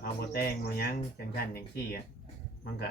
เขาบ่แต่งบ่หยังจังซั่นจังซี่อ่ะมันก็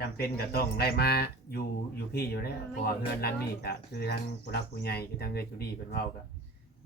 จำเป็นก็ต้องได้มาอยู่พี่อยู่แล้วเพราะว่าเฮือนหลังนี้ก็คือทั้งผู้รักผู้ใหญ่คือทั้งเอื้อยจุลีเพิ่นเว้าก็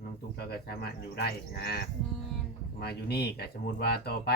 น้องตุ๊กเราก็สามารถอยู่ได้นะมาอยู่นี่ก็สมมุติว่าต่อไป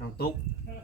น้องตุ๊ก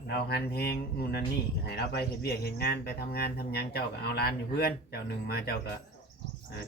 เราหันแฮงนู่นนั่นนี่ให้เราไปเฮ็ดเวียกเฮ็ดงานไปทำงานทำหยังเจ้าก็เอาร้านอยู่เพื่อนเจ้าหนึ่งมาเจ้าก็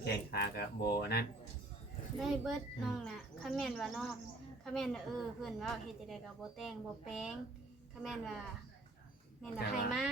แข่งขาก็บ่นั้นได้เบิดน้องน่ะคาแม่นว่าน้องคาแม่นว่าเพิ่นว่าเฮ็ดจังได๋ก็บ่แต่งบ่แปลงคาแม่นว่าแม่นว่าให้มา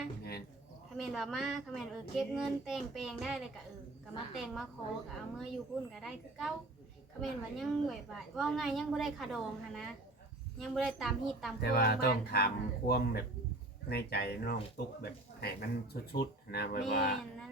คาแม่นว่ามาคาแม่นเก็บเงินแต่งแปลงได้เลยก็มาแต่งมาขอก็เอามืออยู่พุ่นก็ได้คือเก่าคาแม่นว่ายังแบบว่าง่ายยังบ่ได้คาดองหั่นนะยังบ่ได้ตามฮีตตามโคแต่ว่าต้องถามความแบบในใจน้องตุ๊กแบบให้มันชุดๆนะแบบว่า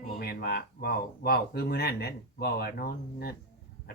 โมเมนต์ว่าเว้าคือมื้อนั้นเด้เว้าว่านอนนั่น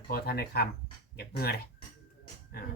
พอทันได้คำอยากเมื่อเลย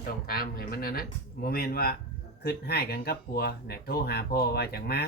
ต้องถามให้มันนะโมเมนต์ว่าคิดให้กันกับปัวเนี่ยโทรหาพ่อว่าจังมา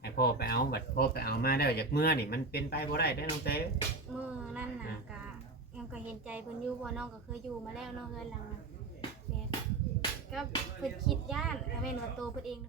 ให้พ่อไปเอาบัดพ่อไปเอามาได้อยากเมื่อนี่มันเป็นไปบ่ได้ได้น้องเต้มื้อนั่นน่ะก็ยังก็เห็นใจเพิ่นอยู่บ่น้องก็เคยอยู่มาแล้วเนาะเฮือนหลังนั้นก็เพิ่นคิดย่านถ้าแม่นว่าโตเพิ่นเอง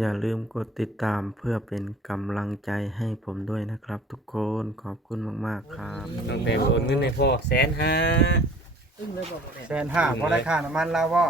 อย่าลืมกดติดตามเพื่อเป็นกำลังใจให้ผมด้วยนะครับทุกคนขอบคุณมากๆครับน้องเต้โอนเงินให้พ่อ150,000เลยบอก150,000บ่ได้ค่าน้ำมันแล้วบ่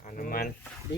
เอาน้ำมันดี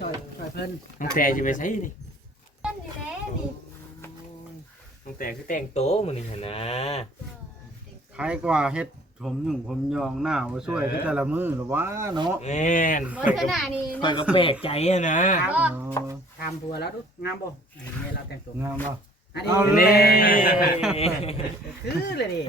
ช่วยเพิ่นน้องเต้สิไปใช้นี่ เพิ่นนี่แหละนี่น้องเต้คือแต่งโตมื้อนี้หั่นนะใครกว่าเฮ็ดผมยองหน้าบ่ช่วยคือแต่ละมื้อหรอวะเนาะแม่นบ่ขนาดนี้ข้อยก็แปลกใจอะนะถามผัวแล้วดูงามบ่แม่เราแต่งตัวงามบ่เอาเลยคือเลยดิ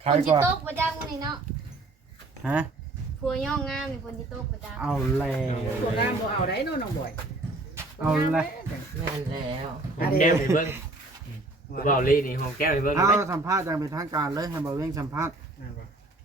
ใครคนสิ กว่าตกประจังนี่เนาะฮะผัวย่องงามนี่คนสิตกประจังเอาแล้ว ผัวงามบ่เอาได้น้องบ่อยเอาแล้วแม่นแล้วหอมแก้มให้เบิ่งเว้าลีนี่หอมแก้มให้เบิ่งเอาสัมภาษณ์อย่างเป็นทางการเลยให้บ่เว้งสัมภาษณ์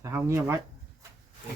แต่เฮาเงียบไว้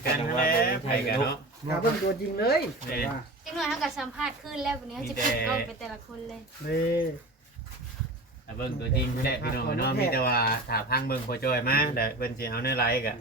กันว่าบ่ใช่กันเนาะมาเบิ่งตัวจริงเลยว่าจังหน่อยเฮาก็สัมภาษณ์ขึ้นแล้ววันนี้เฮาจะเอาไปแต่ละคนเลยนี่เบิ่งตัวจริงแหละพี่น้องเนาะมีแต่ว่าถ้าพังเบิ่งพอจอยมาแต่เพิ่นสิเอาในไลฟ์ก็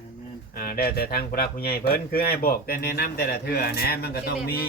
แล้วแต่ทางผู้รักผู้ใหญ่เพิ่นคือให้บอกแต่แนะนำแต่ละเทื่อนะมันก็ต้องมี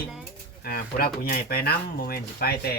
ผู้รักผู้ใหญ่ไปนำบ่แม่นสิไปแต่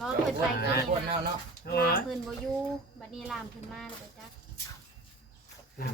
บ่เพิ่นไปก่อนคนเนาะลามเพิ่นบ่อยู่บัดนี้ลามเพิ่นมาแล้วไปจัก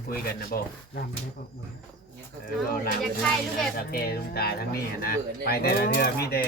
คุยกันนะบ่รำได้บ่อยากใช้รูปแบบตาแก่ลุงตาทั้งนี้นะไปแต่ละเทื่อมีแต่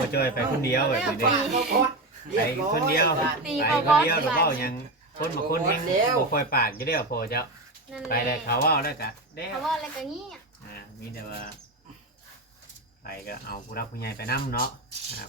พอจอยไปคนเดียวแบบนี้ไปคนเดียวไปคนเดียวหรือเปล่ายังคนบางคนยังบ่ค่อยปากจะได้พอเจ้าไปได้เขาว่าแล้วก็ได้เขาว่าอะไรก็งี้มีแต่ว่าไปก็เอาผู้รักผู้ใหญ่ไปนํเนาะ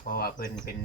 เพราะว่าเพิ่นเป็น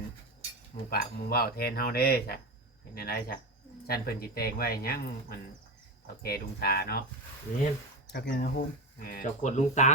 หมู่ปากหมู่เว้าแทนเฮาเด้ใช่เป็นอะไรใช่ฉันเพิ่นสิแต่งไว้ยังมันโอเคลุงตาเนาะนี่จักแน่โฮมเจ้ากดลุงตา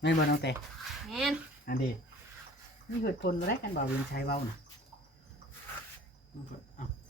แม่นบ่น้องแต่แม่นอันนี้นี่เหตุผลอะไรกันบ่วินชัยเว้าน่ะ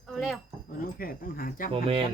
เอาแล้วน้องแค่ต้องหาจับ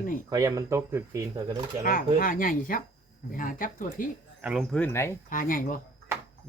นี่ขออย่ามันตกถึกตีนเขาก็ต้องจะลงพื้นผ้าใหญ่ชับไปหาจับตัวที่ลงพื้นไหนผ้าใหญ่บ่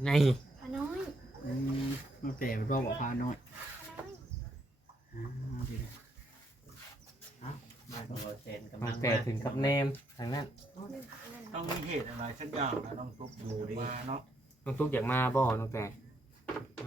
ไงผ้าน้อยน้องแต่บอกผ้าน้อยมันแต่ถึงกับเนมทางนั้นต้องมีเหตุอะไรสักอย่างนะต้องทุกอยู่มาเนาะต้องทุกอย่างมาบ่น้องแต่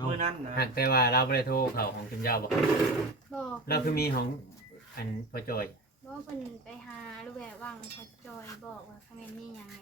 เมื่อนั้นนะแต่ว่าเราไม่ได้โทรเขาของจิมเจ้าบอกเราคือมีของอันพอจอยบอกเป็นไปหาลูกแบบว่างพอจอยบอกว่าคอมเมนต์นี่ยังไง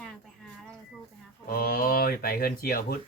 ย่างไปหาแล้วโทรไปหาโอ้ยไปเฮือนเชียวพุทธ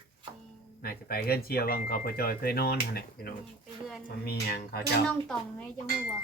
น่าจะไปเฮือนเชียวว่างเขาพอจอยเคยนอนขนาดพี่น้องไปเฮือนมันมีอย่างเขาเจ้าน้องตองเลยจังหูบ่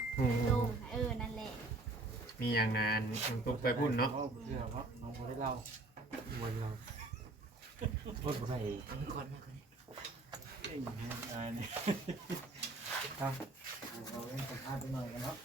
โล่งนั่นแหละมีอย่างนานต้องตุกไปพุ่นเนาะน้องบ่ได้เล่าวันเราพูดบ่ได้ก่อนครับเราเล่นสัมภาษณ์ไปหน่อยกันเนาะ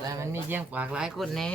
แต่มันมีเยี่ยงปากหลายคนแน่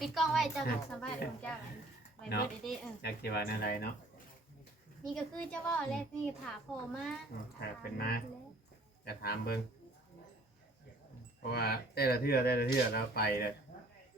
ปิดกล้องไว้เจ้ากับสบายของเจ้าไปเบิดได้อยากจะว่าอะไรเนาะนี่ก็คือเจ้าว่าแรกนี่ถามพ่อมาเป็นมาจะถามเบิ่งเพราะว่าแต่ละเทื่อเราไปเลย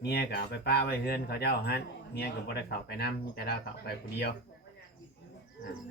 เมียก็เอาไปป้าไว้เฮือนเขาเจ้าฮั่นเมียก็บ่ได้เข้าไปนำมีแต่เราเข้าไปผู้เดียว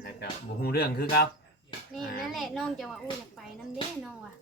แล้วก็บ่ฮู้เรื่องคือเขานี่นั่นแหละน้องจะว่าอู้อยากไปนำเด้น้องว่ะ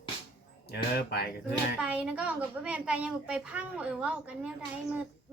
ไปก็คือ แม่ไปนะก็กับแม่ไปยังไปพังเว้ากันแนวใด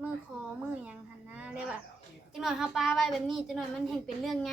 มือคอมือหยังหั่นนะเลยว่าจังหน่อยเฮาปาไว้แบบนี้จังหน่อยมันแห่งเป็นเรื่องไง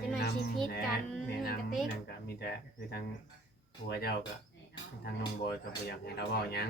จังหน่อยชีพิตกัน แนะ นี่ นำ กะเต็ก นั่นก็มีแต่คือทางผัวเจ้าก็ทางน้องบอยก็บ่อยากให้เราเว้าหยัง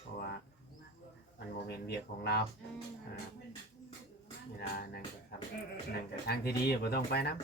เพราะว่ามันบ่แม่นเวียกของเรา อืม เวลานั่นก็ทำนั่นก็ทางที่ดีบ่ต้องไปนํ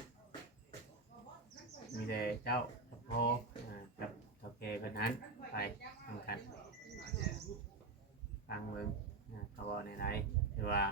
มีแต่เจ้ากับพ่อกับเฒ่าแก่เพิ่นนั้นไปทำกันฟังเบิ่งเขาเว้าในไหนหรือว่า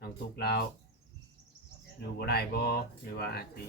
น้องตุกเราอยู่บ่ได้บ่หรือว่าอาจสิ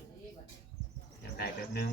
อยากได้แบบนึง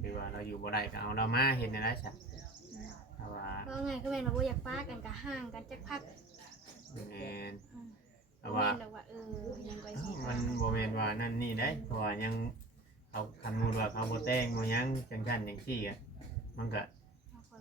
หรือว่าเราอยู่บ่ได้ก็เอาเรามาเฮ็ดในไรซะถ้าว่า ก็ไงก็แม่นว่าบ่อยากปากันก็ห่างกันจักพัก แม่น อืม แต่ว่า แม่นดอกว่ายังก็สิ มันบ่แม่นว่านั่นนี่ได้เพราะว่ายังเขาคำนูดว่าเขาบ่แต่งบ่หยังจังซั่นจังซี่มันก็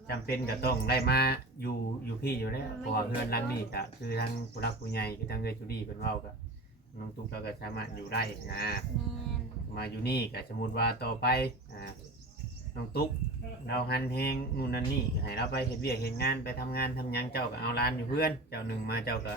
จำเป็นก็ต้องได้มาอยู่พี่อยู่แล้วเพราะว่าเพื่อนหลังนี้ก็คือทั้งผู้รักผู้ใหญ่คือทั้งเอื้อยจุดีเพิ่นเว้าก็น้องตุ๊กเราก็สามารถอยู่ได้นะ แม่น มาอยู่นี่ก็สมมุติว่าต่อไปน้องตุ๊กเราหันแฮงนู่นนั่นนี่ให้เราไปเฮ็ดเวียกเฮ็ดงานไปทำงานทำหยังเจ้าก็เอาร้านอยู่เพื่อนเจ้าหนึงมาเจ้าก็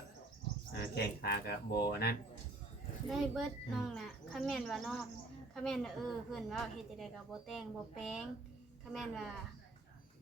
แข่งขาก็บ่นั่น ได้เบิดน้องน่ะคันแม่นว่าน้องคันแม่นว่าเพิ่นว่าเฮ็ดจังไดก็บ่แต่งบ่แปลงคันแม่นว่า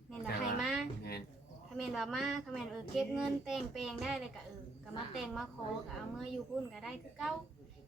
แม่นว่าให้มา แม่น คันแม่นว่ามาคันแม่นเก็บเงินแต่งแปลงได้เลยก็ก็มาแต่งมาขอก็เอาเมื่ออยู่พุ่นก็ได้คือเก่า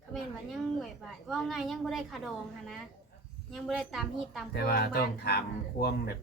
คันแม่นว่ายังแบบว่าเว้าง่ายยังบ่ได้คาดองหันนะยังบ่ได้ตามฮีตตาม แต่ว่าต้องถามความแบบ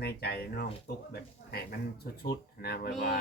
ในใจน้องตุ๊กแบบให้มันชุดๆนะแบบว่า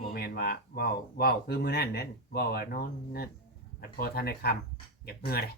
โมเมนต์ว่าเว้าคือมื้อนั้นเด้นเว้าว่านอนนั่นแต่พอทันได้คำอยากเมื่อเลย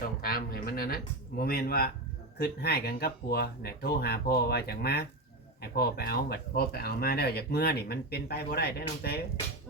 ต้องถามให้มันนั่นนะโมเมนต์ว่าคิดให้กันกับผัวเนี่ยโทรหาพ่อว่าจังมาให้พ่อไปเอาบัดพ่อไปเอามาแล้วอยากเมื่อนี่มันเป็นไปบ่ได้เด้น้องเต้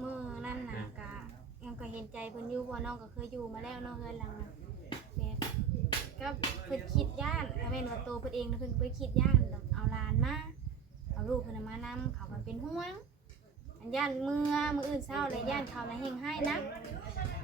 มื้อนั้นน่ะก็ยังก็เห็นใจเพิ่นอยู่เพราะน้องก็เคยอยู่มาแล้วเนาะเฮือนหลังน่ะก็เพิ่นคิดย่านถ้าแม่นว่าโตเพิ่นเองเพิ่นบ่คิดย่านดอกเอาหลานมาเอาลูกเพิ่นมานำเขามันเป็นห่วงอันย่านมื้ออื่นเช้าเลยย่านเขาน่ะแฮงให้นะ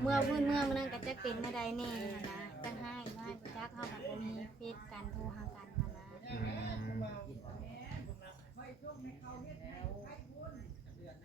เมื่อมื้อนั้นก็จะเป็นจังไดแน่นะจังให้ว่าจักเฮาก็บ่มีเฟซกันโทรหากันนะ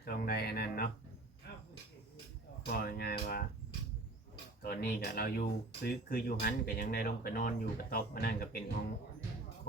ตรงใดอันนั้นเนาะก็ง่ายว่าตอนนี้ก็เราอยู่คืออยู่หันก็ยังได้ลงไปนอนอยู่กับต๊อบมานั่นก็เป็นข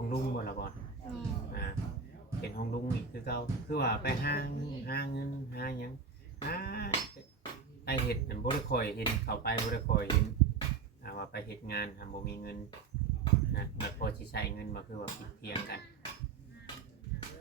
องลุงบ่ละบ่เป็นห้องลุงอีกคือเก่าคือว่าไปหาเงินหาหยังไปเฮ็ดบ่ได้ค่อยเห็นเข้าไปบ่ได้ค่อยเห็นว่าไปเฮ็ดงานบ่มีเงินนะแบบพอสิใช้เงินบ่คือว่าผิดเทียงกัน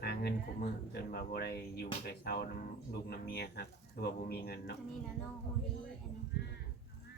หาเงินคู่มือจนว่าบ่ได้อยู่ได้เช้าน้ำลูกน้ำเมียครับคือว่าบ่มีเงินเนาะ อันนี้นะน้องฮู้ดี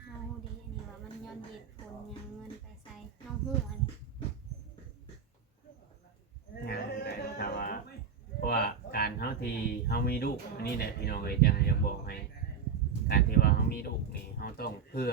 น้องฮู้ดีอันนี้ว่ามันย้อนเหตุผลหยังเงินไปใส่น้องฮู้อันนี้ งานได้แต่ว่าเพราะว่าการเฮาที่เฮามีลูกอันนี้แหละพี่น้องเอ้ยจังอยากบอกให้การที่ว่าเฮามีลูกนี่เฮาต้องเพื่อ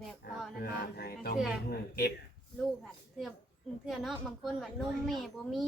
แบบเว้านะ เพื่อ คะ ให้ต้อง เพื่อ มีหูเก็บ ลูกอะเทื่อเนาะบางคนว่านมแม่บ่มี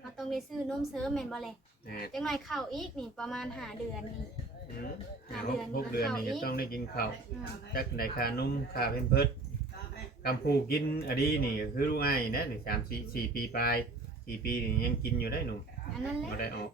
เราต้องได้ซื้อนมเสริมแม่นบ่แลจังหน่อยเข้าอีกนี่ประมาณ5เดือนนี่ หกเดือนนี่จะต้องได้กินข้าว อืม จักได้ค่านมค่าเพิ่นเพิดกำพูกินอันนี้นี่ก็คือรู้ง่ายนะนี่3-4 ปีปลาย4 ปีนี่ยังกินอยู่ได้หนุ่ม อันนั้นแหละ บ่ได้ออก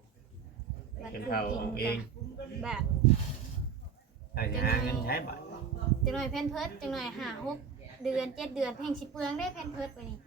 บัด เป็น คือ ข้าว กิ อน อกเอง แบบ ถ้าสิหาเงินใช้บัตร จังหน่อยแพนเพิร์ดจังหน่อย5-6 เดือน7 เดือนแพงสิเปลืองได้แพนเพิร์ดไปนี่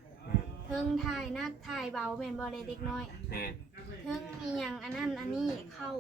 เทิงถ่ายนักถ่ายเบาแม่นบ่เลยเด็กน้อย แน่ เทิงอีหยังอันนั้นอันนี้เข้า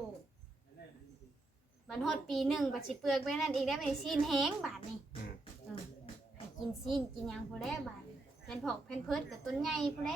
บัดฮอดปีหนึ่งบัดสิเปลือกไปนั่นอีกได้ไปซีนแห้งบาดนี่ให้กินซีนกินหยังผู้แลบาดแพนพอกแพนเพิร์ดกับต้นใหญ่ผู้แล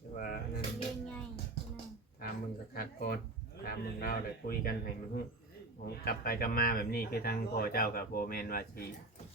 คือว่านั่น เลี้ยงใหญ่ตัวหนึง ถามมึงกับขาดก่อนถามมึงเล่าเลยคุยกันให้มันฮู้กลับไปกลับมาแบบนี้คือทางพ่อเจ้ากับโบแมนว่าสิ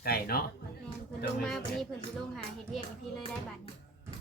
ใกล้เนาะ แม่นเพิ่นลงมาวันนี้เพิ่นสิลงหาเฮ็ดเวียกอยู่พี่เลยได้บาดนี่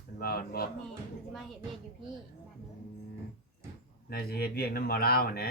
มันว่ามันบอก แม่นเพิ่นสิมาเฮ็ดเวียกอยู่พี่บาดนี้ น่าสิเฮ็ดเวียกน้ำบ่อลาวอะนะ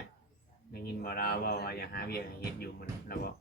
ได้ยินบ่อลาวว่าอย่าหาเวียกให้เฮ็ดอยู่มันแล้วบอก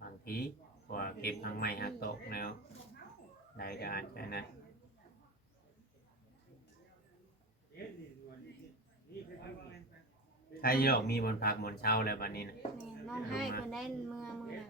บางทีเพราะว่าเก็บทางใหม่หักตกแล้วได้ก็อาจจะนะใครยอกมีบนพักบนเช่าแล้ววันนี้นะ แม่นน้องให้เพิ่นได้เมื่อน่ะ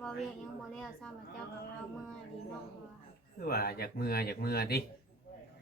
ว่าเวียกยังบ่แล้วซ้ำว่าเจ้าก็เอาเมื่อดีน้องว่าค คือว่าอยากเมื่อติ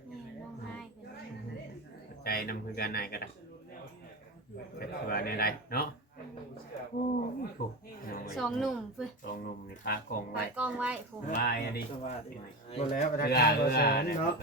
แม่น้องไห้เพิ่น ใจนำคือการนายก็ได้แต่คือว่าในไรเนาะโอ้โห สองหนุ่มเพิ่น สองหนุ่มนี่พากอง ปา ไว้ กล้องไว้ผม บายอันนี้ บ่แล้วไปทางข้าวเราแสนเนาะ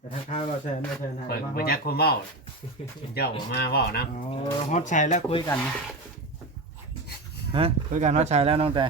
ไปทางข้าวเราแสนเราแสนหาย เปิด มา บรรยากาศเว้าเจ้ามาเว้านะ อ๋อฮอตชัยแล้วคุยกันฮะคุยกันฮอตชัยแล้วน้องแต่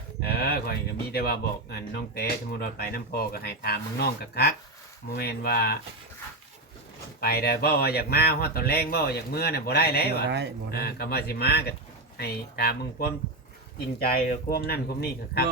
ก่อนก็มีแต่ว่าบอกอันน้องเต้สมมุติว่าไปน้ำพอก็ให้ถามมึงน้องคักๆโมเมนต์ว่า ไปได้บ่ว่าอยากมาฮอดตอนแรงบ่อยากเมื่อน่ะบ่ได้แล้ว บ่ อ่ะ ได้บ่ได้ คำว่าสิมาก็ให้ตามมึงความจริงใจความนั่นความนี่คัก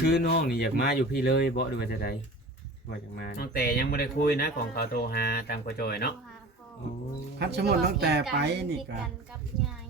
คือน้องนี่อยากมาอยู่พี่เลยบ่ดูว่าจะได้ว่าอยากมา ๆน้องเต้ยังบ่ได้คุยนะของเขาโทรหาทางพ่อจอยเนาะ คันสมมุติน้องแต่ไปนี่ก็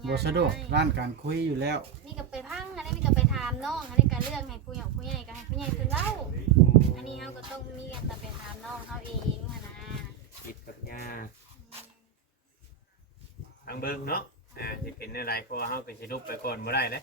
บ่สะดวกร้านการคุยอยู่แล้ว นี่ก็ไปพังอันนี้ก็ไปถามน้องอันนี้ก็เรื่องให้ผู้ใหญ่ก็ให้ผู้ใหญ่เพิ่นเล่าอันนี้เฮาก็ต้องมีกันแต่ไปถามน้องเฮาเองหั่นนะ ติดกับย่า ทางเบิ่งเนาะสิเป็นอะไรเพราะว่าเฮาก็สิลุกไปก่อนบ่ได้เด้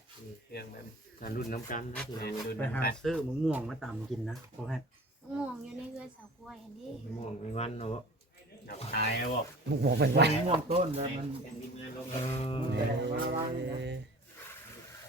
เรื่องแบบ การรุ่นน้ำกันนะพี่น้อง รุ่น ไปหาซื้อมะม่วงมาตำกินนะพ่อแพทย์ ม่วงอยู่ในเรือนสาวกล้วยอันนี้ ม่วงมีวันเนาะ ดอกตายแล้วบ่ มะม่วงเป็นมะม่วงต้นแล้วมัน มีเงินลง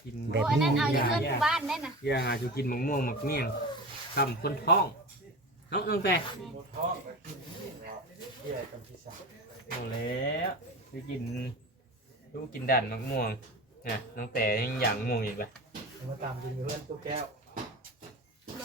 กิน โอ้อันนั้นเอาอยู่เรือนบ้านได้น่ะ ย่าจะกินมะม่วงหมักเมี่ยงทำคนท้องน้องแต่เอาแล้วไปกินลูกกินด่านมะม่วงเนี่ยน้องแต่ยังอย่างม่วงอีกป่ะ มาตำกินเพื่อนตุ๊กแก้ว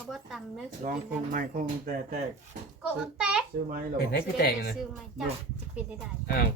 บ่ตำเด้อ ลองคงไม้คงแต่แตก ก็แตก ซื้อไม้เรา เป็นได้คือแตกนะ ซื้อมาจ้ะจะเป็นได้ อ้าว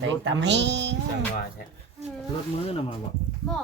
แตก ตำให้ จังว่าใช่ รถมือน่ะมาบอก บ่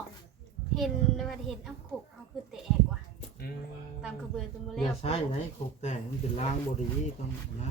เห็นว่าเห็นเอาขกเอาคือแตกว่ะ อืม ตามกระเบือตัวบ่ อ แล้ ย่าว ใช่ไหนขกแต่มันเป็นล้างบดีต้องนะ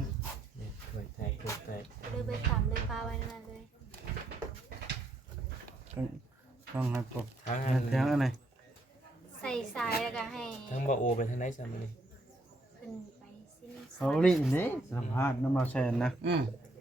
เนี่ยเคยแตกเคยแตก เลยไปตำเลยปลาไว้นั่นเลย ต้องให้ปก ทั้ง เสียงอะไร ใส่ทรายแล้วก็ให้ ทั้งบาโอไปทางไหนซ้ำนี่ เพิ่นไปสิ้น เขาลินี่สัมภาษณ์น้ำมาแซนนะ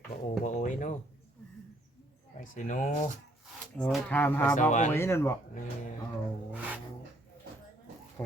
บาโอไอ้เนาะไปสิโน ถามหาเบาโอ้ยนั่นบอก นี่ โอ้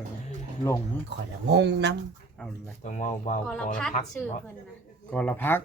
หลง ข่อยละงงน้ เอาเลย ต้องเบาๆ กร พอ พั ละ ด พัก ชื่อ เนาะ เพิ่นน่ะ กรพัก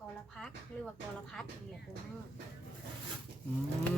กรพัดหรือว่ากรพัดนี่แหละเพิ่น อื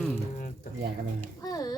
ม ำอย่างกันนี่ เพ้อ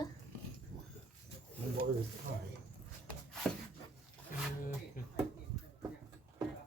มันบ่อื่น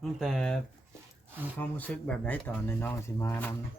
ตั้งแต่มีความรู้สึกแบบไหนตอนในน้องสิมานำนะ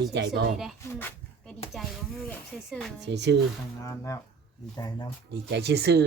ดีใจบ่ เฉยๆเด้ก็ดีใจบ่คือแบบเฉย เสียชื่อ ทำงานแล้วดีใจน้ ดีใจซื่อ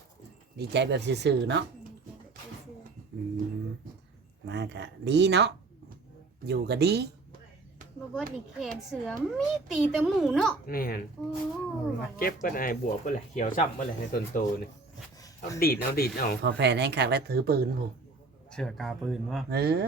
ๆดีใจแบบซื่อๆเนาะ ๆเฉย อืมมากะดีเนาะอยู่ก็ดี ๆบ่บ่นี่แขนเสือมีตีแต่หมูเนาะ นี่เห็น โอ้ เก็บก็ได้บวกก็แหละเขียวซ้ำก็แหละในต้นโตนี่เอาดีดเอา พอแฟนให้คักแล้วถือปืนผม ำเชื่อกาปืนว่า เออ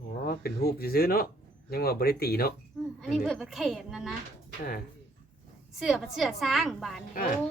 อ๋อเป็นรูปซื้อๆเนาะยังว่าบริตีเนาะ อันนี้เพิ่นว่าแขนนั่นนะ อ่า เสือกับเสือสร้างบานนี่ อ่า โอ้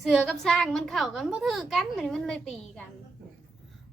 เสือกับสร้างมันเข้ากันบ่ถือกันมันเลยตีกัน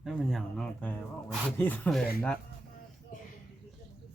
นั่นเป็นอย่างเนาะแต่ว่าไว้ที่เถินนะ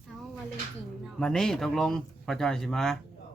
เอาว่าเรื่องจริงเนาะ มานี่ตกลงพอจอยสิมา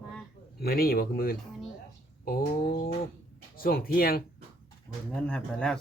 มา มือนี่บ่คือมือ วันนี้ โอ้ช่วงเที่ยง เบิกเงินให้ไปแล้ว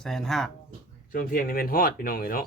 150,000 ช่วงเที่ยงนี่เป็นฮอดพี่น้องเลยเนาะ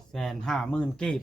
150,000กีบ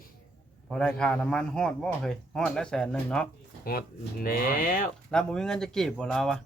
พอได้ค่าน้ำมันฮอดบ่เฮ้ยฮอดแล้ว100,000เนาะ ฮอดแล้ว แล้วบ่มีเงินจะกีบบ่เราวะ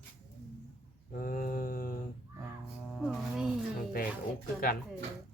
เออ อ๋อ โอ้ย ตั้งแต่ก็อุ๊บคือกัน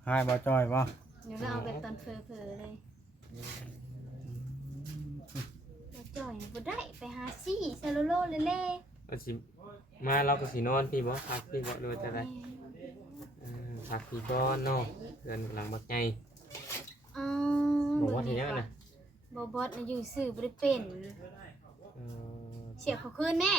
หายบ่จอยบ่ เดี๋ยวเราเอาแบบตอนเฟอเลยเราจ่อยบ่ได้ไปหาซี่เซลโลเล่ เอาสิมาเราก็สินอนพี่บ่พักพี่บ่ดูจะได้พักพี่ก่อนเนาะเดินกำลังบักไง บอกว่าทีนี้นะ บ่บอสน่ะอยู่ซื่อบ่ได้เป็น เออ เสียเขาคืนแม่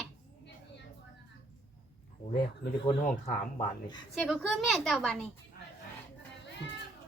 โอ้เร็วมีแต่คนห้องถามบาทนี่ เสียเขาคืนแม่เจ้าบัดนี้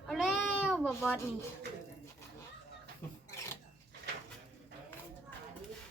เอาแล้วบ่บอสนี่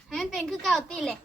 ให้มันเป็นคือเก่าติแหละ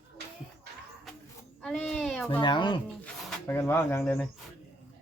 เอาแล้วบ่บอสนี่ ไปกันว่าอย่างเดียวนี่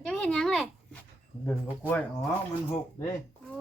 เจ้าเห็นหยังแหละ ดึงก็กล้วยอ๋อมันหกเด้ โอ้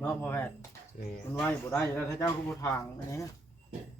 เนาะพ่อแพทย์ นี่ มันไหวบ่ได้อยู่แล้วถ้าเจ้าก็บ่ทางอันนี้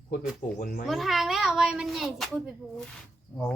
พูดไปปลูกบนไม้ บ่ทางแล้วเอาไว้มันใหญ่สิพูดไปปลูก โอ้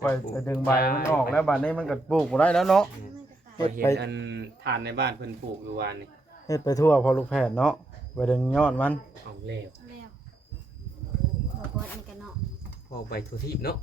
ไปดึงใบมันออกแล้วบัดนี้มันก็ปลูกบ่ได้แล้วเนาะ มันก็ตาย เฮ็ด เห็ ไป นอันทานในบ้านเพิ่นปลูกอยู่วานนี่ เฮ็ดไปทั่วพอลูกแพทย์เนาะไปดึงยอดมัน เอาแล้ว แล้วบอกว่านี่กันเนาะ พอไปทุกที่เนาะ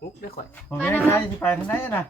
ปุ๊บได้ข่อย ผมไม่ได้ใช่สิไปทางไหนน่ะ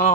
อ๋อ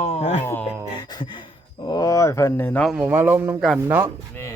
โอ้ยเพิ่นนี่เนาะบ่มาล้มน้ำกันเนาะ แม่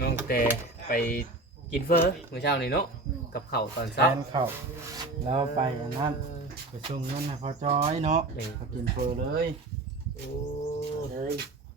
น้องแต่ไปกินเฟอเมื่อเช้านี่เนาะกับข้าวตอน แฟ เช้าน เข้าแล้วไปอันนั้นไปส่งเงินให้พ่อจอยเนาะ นี่ ก็กินเฟอเลย โอ้ เลย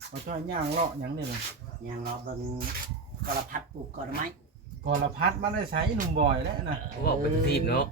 พ่อจอยย่างเลาะหยังนี่ล่ะ ยังรอเบิ่งกระพัดปลูกก่อนไหม กรพัดมันได้ใช้หนุ่มบ่อยแล้วน่ะ เขาบอกเป็นทีมเนาะ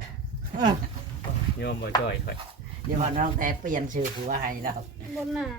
ยอมบ่จ่อยข่อย เดี๋ยวน้องแต่เปลี่ยนชื่อผัวให้แล้ว บนหนา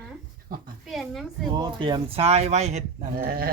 เปลี่ยนยังซื้อ โอ้ บ่ เตรียมทรายไว้เฮ็ดอัน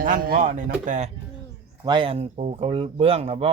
นั่นบ่นี่น้องแต่ไว้อันปูกระเบื้องน่ะบ่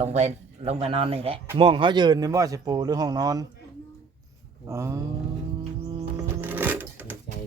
ลงไปนอนนี่แหละ มองเขายืนนี่บ่สิปูหรือห้องนอนอ๋อ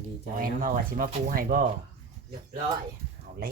ดีใจ เอาเอ็นมาว่าสิมาปูให้บ่เรียบร้อยเอาแล้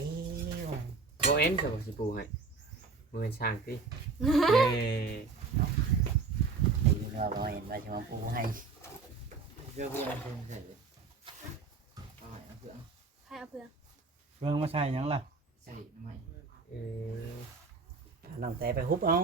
ว โบเอ็นกับสิปูให้มือเป็นช่างติเอ้ ได้ยินว่าบ่เห็นว่าสิมาปูให้ ให้เอาเพื่อน เบื้องมาใส่หยังล่ะ เออ น้องแต่ไปฮุบเอา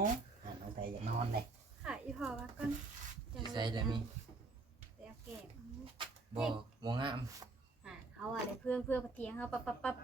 น้องแต่อยากนอนเลย ขายอีพอว่าก่อนจะมา ใส่ได้มี แต่เอาแก่ บ่งาม เอาอะได้เพื่อนมาเถียงเขาปั๊บ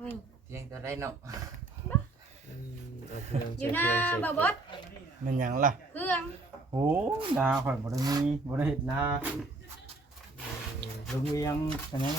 นี่ เพียงแต่ได้เนาะ เอาเครื่อง อยู่หน้า ใส่ บาบอส มันหยังล่ะ เครื่อง โอ้นาข่อยบ่ได้มีบ่ได้เฮ็ดนาลุงเวียงอันนี้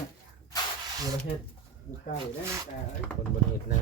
บ่ได้เฮ็ดอยู่ใกล้ได้นะแต่เอ้ย คนบนเห็ดนะ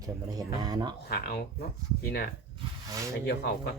เชิญบ่ได้เห็นหน้าเนาะ หาเอาเนาะพี่น่ะให้เกี่ยวเข่าก่อน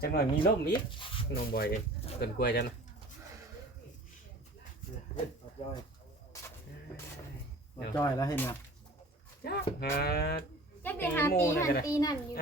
จังหน่อยมีล่มอีกน้องบอยเองเกินกล้วยจังนะ เฮ็ดเอาจ้อยเอาจ้อยแล้วเฮ็ดหยัง ฮะ จักได้หาตีหันตีนั่นอยู่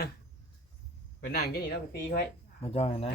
เป็นนางแค่นี้แล้วไปตีเขาไว้ มาจ้อยนะ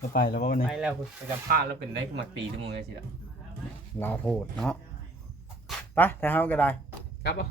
จะไปแล้วบ่วันนี้ ไปแล้วคุณไปจะพลาดแล้วเป็นได้มาตีตัวมึงเลยสิล่ะ ลาโพดเนาะไปแต่เฮาก็ได้ ครับป่ะ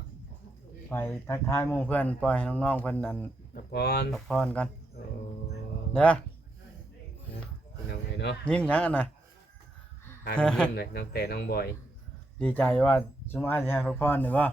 ไปทักทายหมู่เพื่อนปล่อยให้น้องๆเพิ่นอัน ตะพร พักผ่อนกัน โอ้ เด้อ น้องเลยเนาะ ยิ้มหยังอันน่ะ หากันยิ้มเลยน้องแต่น้องบอย ดีใจว่าชุมอาสิให้พักผ่อนนี่บ่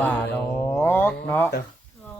ว่าดอกเนาะ อ๋อ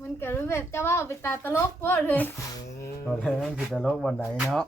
มันเกิดรูปแบบเจ้าว่าเอาไปตาตลกพวกเลย บ่ได้มันสิตลกบ่ใดเนาะ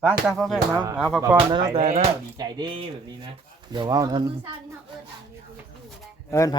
ไปจ้าพ่อแม่เนาะเอาพักผ่อนเด้อน้องแต่เด้อ ดีใจเด้แบบนี้นะ เดี๋ยวเว้านั่น มื้อเช้านี้เขาเอาอยู่ได้ เอิ้นไผ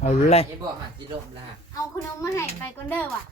เอาเลย ไอ้บ่หักสิลมละ เอาขนมมาให้ไปก่อนเด้อว่ะ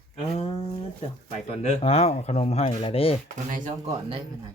ไปก่อนเด้อ อ้าวขนมให้ละเด้ คนในซ่องก่อนได้เพิ่นน่ะ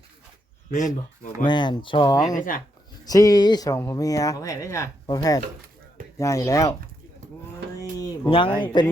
เม่นบ่ แม่นสอง ได้จ้ะ สี่สองผัวเมีย เขาแผ่ได้จ้ะ พ่อแพทย์ใหญ่แล้ว โอ้ย ยังเป็น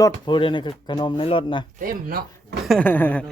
รถผู้เดียวในขนมในรถนะ เต็มเนาะ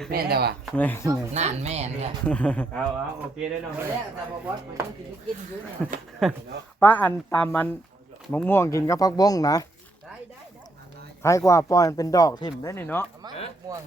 แม่นแต่ว่า แม่น นั่นแม่นเนี่ย เอาโอเคได้น้อง แล้วแต่บ่บอสมันยังสิกินอยู่เนี่ย ป้าอันตามมันมะม่วงกินกับผักบงนะ ได้ ใครกว่าปล่อยมันเป็นดอกถิ่มได้นี่เนาะ เอามาม่วง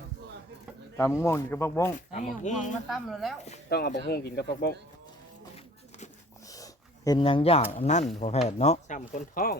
ตามมะม่วงกินกับผักบง ให้ม่วงมาตั้มแล้ว ต้องเอาบักฮุ้งกินกับผักบก เห็นหยังยากอันนั้นพ่อแพทย์เนาะ ซ้ำคนท้อง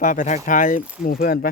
ป้าไปทักทายหมู่เพื่อนไป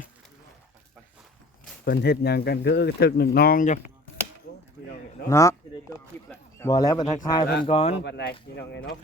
เพิ่นเฮ็ดหยังกันก็ทึกหนึ่งน้องอยู่เนาะ ที่ได้จบคลิปละ บ่แล้วไปทักทายเพิ่นก่อน บันไดพี่น้องไงเนาะ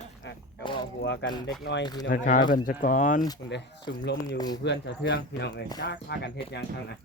ก็ว่าหัวกันเล็กน้อยพี่น้อง ทักทายเพิ่นซะก่อน คุณเด้สุ่มลมอยู่เพื่อนชาวเทืองพี่น้องเอ้ยจ้าพากันเฮ็ดยังทางน่ะ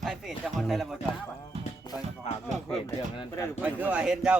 ไปเฟซจะฮอดได้แล้วบ่จอย ถามเรื่องเพจเรื่องนั้น มันคือว่าเห็นเจ้า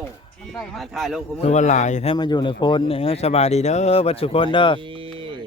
ถ่ายลงคุมื คือว่าหลายให้มาอยู่ในโพนเนี่ยสบายดีเด้อบัดสุคนเด้อ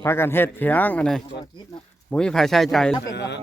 พากันเฮ็ดเพียงอันนี้บ่มีไผใช้ใจ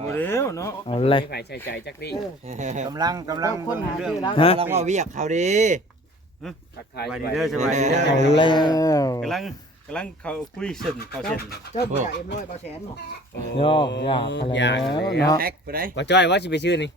บ่เร็วเนาะ เอาเลย ไม่ไผใช้ใจจักดิ กำลังคนหาชื่อแล้ว ฮะ กำลังว่าเวียกเขาดี ทักทาย สบายดีเด้อสบายดีเด้อ เอาแล้ว กำลังเขาคุยเส้นเขาเส้น เจ้าผู้ใหญ่เอ็มร้อยเบาแสน โยกยากกันแล้วเนาะ แฮกไปได้ บ่จ้อยว่าสิไปชื่อนี่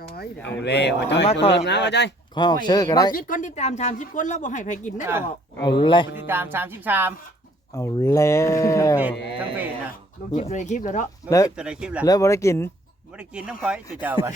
จอยเดี๋ยว เอาแล้วบ่จ้อย เอามาก่ เปิ อน ดนะบ่จ้อย ขอออกชื่อก็ได้ คิดคนที่ตาม30คนแล้วบ่ให้ไผกินได้หรอก เอาเลย ที่ตาม30ชาม เอาแล้ว ทั้งเพจนะลงคลิปเลยคลิปแล้วเนาะ แล้ว จะได้คลิปแล้ว แล้วบ่ได้กิน บ่ได้กินน้ำก้อยเจ้าว่า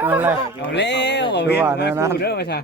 เอาเลย เอาแล้วเอาเวียนมาคู่เด้อมาซะ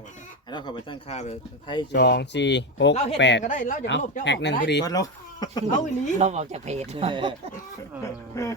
ให้เราเข้าไปตั้งค่าไปไทย 2 4 6 เราเฮ็ด 8 ก็ได้เราอยาก เอา ลบจะอ แพ็ อก หนึ่งพอดี ก่อนเรา เอาอีหลี เราออกจากเพจ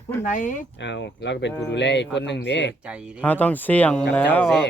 คุณไหน เอาเราก็เป็นผู้ดูแลอีกคนหนึงเด้ ใจดิ เฮาต้องเสี่ยง กับ แล้ เจ้าว เด้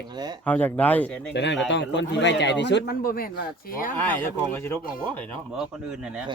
เฮาอยากได้ ฉะนั้นก็ต้องคนที่ไว้ใจที่สุด มันบ่แม่นว่าเสีย อ้ายเจ้าของก็สิรบออกบ่เนาะ บ่คนอื่นน่ะแหละ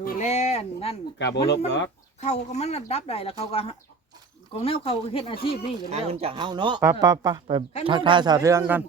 ดูแลนั่น ก็บ่ลบหรอก เขาก็มันระดับใดแล้วเขาก็ของแนวเขาเฮ็ดอาชีพนี่อยู่ หา แล้ว เงินจากเฮาเนาะ ไปทักทายสาวเทืองกัน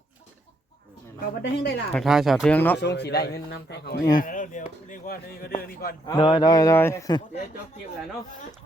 เขาบ่ได้ให้ได้ล่ะ ทักทายสาวเทืองเนาะ ส่งสิได้เงินนำให้เขา อืม เดี๋ยวเรียกว่านี่ก็เรื่องนี้ก่อน โดย เดี๋ยวจบคลิปแล้วเนาะ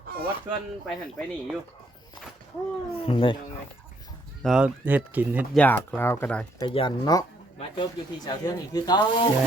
เพราะว่าชวนไปหันไปนี่อยู่ นี่แล้วเฮ็ดกินเฮ็ดยากแล้วก็ได้ขยันเนาะ มาจบอยู่ที่สาวเทืองอีกคือเก่า แหม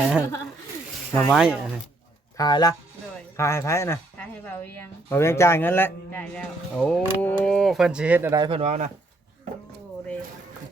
หน่อไม้อันนี้ขายละ โดย ขายให้ไผนะ ถ้าให้เบาเรียง บ่เวียงจ่ายเงินแล้ว ได้แล้ว โอ้เพิ่นสิเฮ็ดอะไรเพิ่นว่านะ โอ้เด้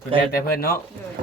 คุณแล้วแต่เพิ่นเนาะ โดย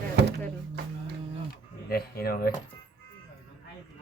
ได้เพิ่น เด้พี่น้องเอ้ย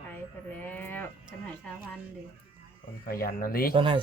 ไปเพิ่นแล้วฉันหาย3,000ดิ คนขยันนั่นดิ เพิ่นให้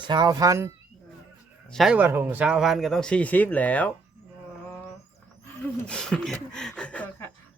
20,000ใช้ว่าถุง20,000ก็ต้อง40แล้ว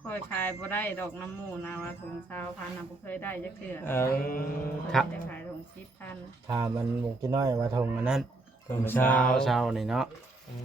คอยขายบ่ได้ดอกน้ำหมูนะว่าถุง20,000น่ะบ่เคยได้จักเทื่อ ครับ จะขายถุง10,000 ถ้ามันหมูกินน้อยว่าถุงอันนั้นถุงเช้านี่เนาะ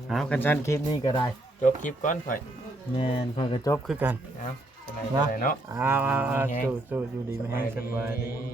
เอากันซั่นคลิปนี้ก็ได้ จบคลิปก่อนข่อย แม่นเพิ่นก็จบคือกัน เอาไปไหนเนาะ เอาๆๆสู้ๆอยู่ดีไม่แห้งสบายดี ดี